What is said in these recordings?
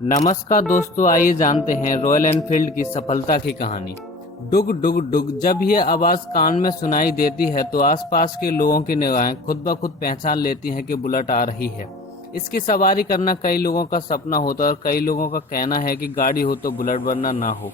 नमस्कार दोस्तों, आइए जानते हैं रॉयल एनफील्ड की सफलता की कहानी। डुग डुग डुग जब यह आवाज कान में सुनाई देती है तो आसपास के लोगों की निगाहें खुद ब खुद पहचान लेती हैं कि बुलेट आ रही है। इसकी सवारी करना कई लोगों का सपना होता है और कई लोगों का कहना है कि गाड़ी हो तो बुलेट वरना ना हो।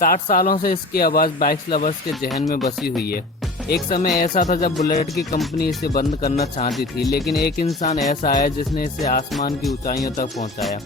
60 सालों से इसकी आवाज बाइक्स लवर्स के जहन में बसी हुई है। एक समय ऐसा था जब बुलेट की कंपनी इसे बंद करना चाहती थी, लेकिन एक इंसान ऐसा आया जिसने इसे आसमान की ऊंचाइयों तक पहुंचाया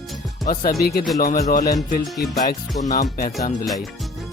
और सभी के दिलों में रॉयल एनफील्ड की बाइक्स को नाम पहचान दिलाई।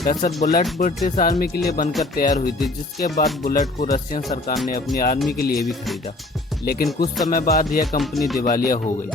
दरअसल बुलेट ब्रिटिश आर्मी के लिए बनकर तैयार हुई थी, जिसके बाद बुलेट को रशियन सरकार ने अपनी आर्मी के लिए भी खरीदा, लेकिन कुछ समय बाद यह कंपनी दिवालिया हो गई।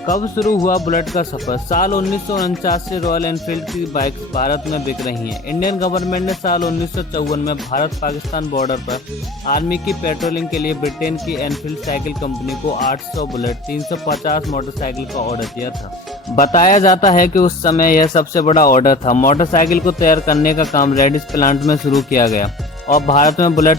कब शुरू हुआ बुलेट का सफर? साल 1949 से रॉयल एनफील्ड की बाइक्स भारत में बिक रही हैं। इंडियन गवर्नमेंट ने साल 1954 में भारत पाकिस्तान बॉर्डर पर आर्मी की पेट्रोलिंग के लिए ब्रिटेन की एनफील्ड साइकिल कंपनी को 800 बुलेट 350 मोटरसाइकिल का ऑर्डर दिया था। बताया जाता है कि उस समय यह सबसे बड़ा ऑर्डर था। मोटरसाइकिल को तैयार करने का काम रेडिस प्लांट में शुरू किया गया और भारत में बुलेट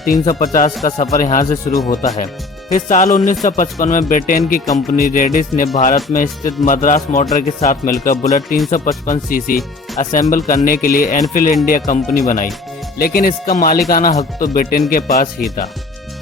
350 का सफर यहां से शुरू होता है। फिर साल 1955 में ब्रिटेन की कंपनी रेडिस ने भारत में स्थित मद्रास मोटर के साथ मिलकर बुलेट 355 सीसी असेंबल करने के लिए एनफील्ड इंडिया कंपनी बनाई, लेकिन इसका मालिकाना हक तो ब्रिटेन के पास ही था।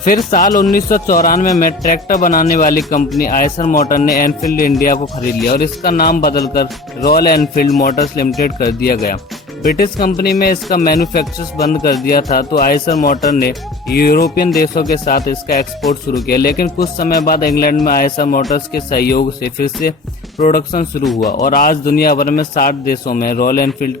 फिर साल 1994 में ट्रैक्टर बनाने वाली कंपनी आयसर मोटर ने एनफील्ड इंडिया को खरीद लिया और इसका नाम बदलकर रॉयल एनफील्ड मोटर्स लिमिटेड कर दिया गया। ब्रिटिश कंपनी में इसका मैन्युफैक्चर्स बंद कर दिया था तो आयसर मोटर ने यूरोपियन देशों के साथ इसका एक्सपोर्ट शुरू किया, लेकिन कुछ समय बाद इंग्लैंड में आयसर मोटर्स के सहयोग से फिर से प्रोडक्शन शुरू हुआ और आज दुनिया भर में 60 देशों में रॉयल एनफील्ड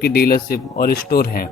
की डीलरशिप और स्टोर हैं।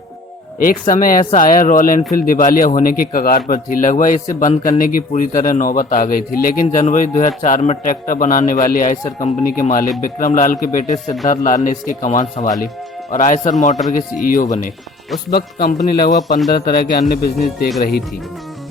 एक समय ऐसा आया रॉयल एनफील्ड दिवालिया होने की कगार पर थी। लगभग इसे बंद करने की पूरी तरह नौबत आ गई थी, लेकिन जनवरी 2004 में ट्रैक्टर बनाने वाली आयसर कंपनी के मालिक विक्रम लाल के बेटे सिद्धार्थ लाल ने इसकी कमान संभाली और आयसर मोटर के सीईओ बने। उस वक्त कंपनी लगभग 15 तरह के अन्य बिजनेस देख रही थी,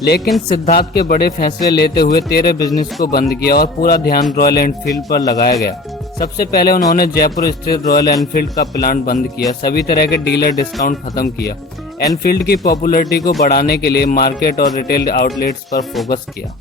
लेकिन सिद्धार्थ के बड़े फैसले लेते हुए 13 बिजनेस को बंद किया और पूरा ध्यान रॉयल एनफील्ड पर लगाया गया। सबसे पहले उन्होंने जयपुर स्थित रॉयल एनफील्ड का प्लांट बंद किया, सभी तरह के डीलर डिस्काउंट खत्म किया, एनफील्ड की पॉपुलैरिटी को बढ़ाने के लिए मार्केट और रिटेल आउटलेट्स पर फोकस किया,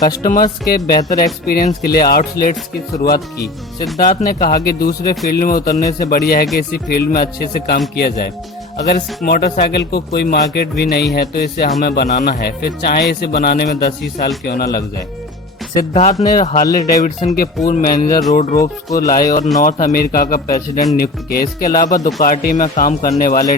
कस्टमर्स के बेहतर एक्सपीरियंस के लिए आउटलेट्स की शुरुआत की। सिद्धार्थ ने कहा कि दूसरे फील्ड में उतरने से बढ़िया है कि इसी फील्ड में अच्छे से काम किया जाए। अगर इस मोटरसाइकिल को कोई मार्केट भी नहीं है तो इसे हमें बनाना है, फिर चाहे इसे बनाने में 10 ही साल क्यों ना लग जाए। सिद्धार्थ ने हार्ले डेविडसन के पूर्व मैनेजर रोड रोप्स को लाए और नॉर्थ अमेरिका का प्रेसिडेंट नियुक्त किया। इसके अलावा दुकाटी में काम करने वाले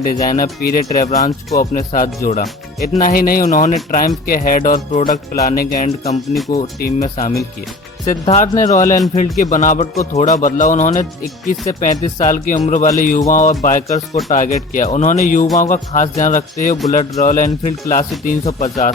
डिजाइनर पीरे ट्रेब्रांच को अपने साथ जोड़ा। इतना ही नहीं, उन्होंने ट्रायम्फ के हेड और प्रोडक्ट प्लानिंग एंड कंपनी को टीम में शामिल किया। सिद्धार्थ ने रॉयल एनफील्ड की बनावट को थोड़ा बदला। उन्होंने 21 से 35 साल की उम्र वाले युवाओं और बाइकर्स को टारगेट किया। उन्होंने युवाओं का खास ध्यान रखते हुए bullet royal Enfield classic 350,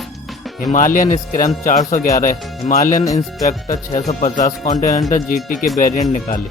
Himalayan scrum 411, Himalayan inspector 650, continental GT के वेरिएंट निकाले।